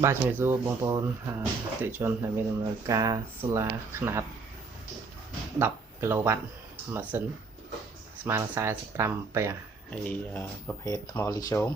ba trăm số bông bồn tự chuẩn là mình ca solar khát đọc kW mà xính mang sai trăm bè hayประเภท small lithium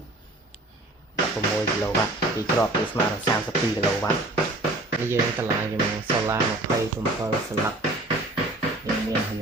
16 kW ទីក្របវាស្មើនឹង32 kW នេះយើងកន្លែងវាមាន solar 27 ស្លាបយើងមានហើយ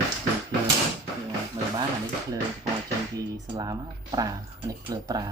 មើលបានអានេះភ្លើងពណ៌ចេញពី solar មកប្រើនេះភ្លើងប្រើ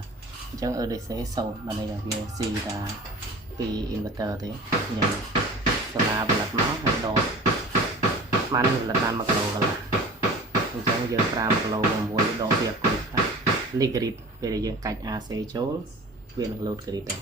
អញ្ចឹង EDC 0បានន័យថាវាស៊ីតាពី inverter ទេយើង solar ផលិតមកហើយដកបានផលិតបាន1គីឡូកន្លះអញ្ចឹងយើងប្រើ1គីឡូមួយដកវាគុំខ្លះ liquid ពេលដែលយើងកាច់ AC ចូលវានឹង load grid ដែរ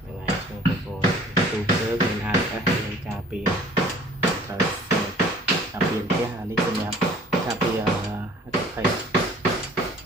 ហ្នឹងហើយខ្ញុំបងប្អូនទូទៅមាន RF មានការពារទៅការពារផ្ទះអានេះសម្រាប់ការពារអត្ថប្រយោជន៍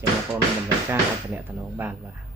ចាំបងប្អូនមានតម្រូវការអាចតំណែងបានបាទ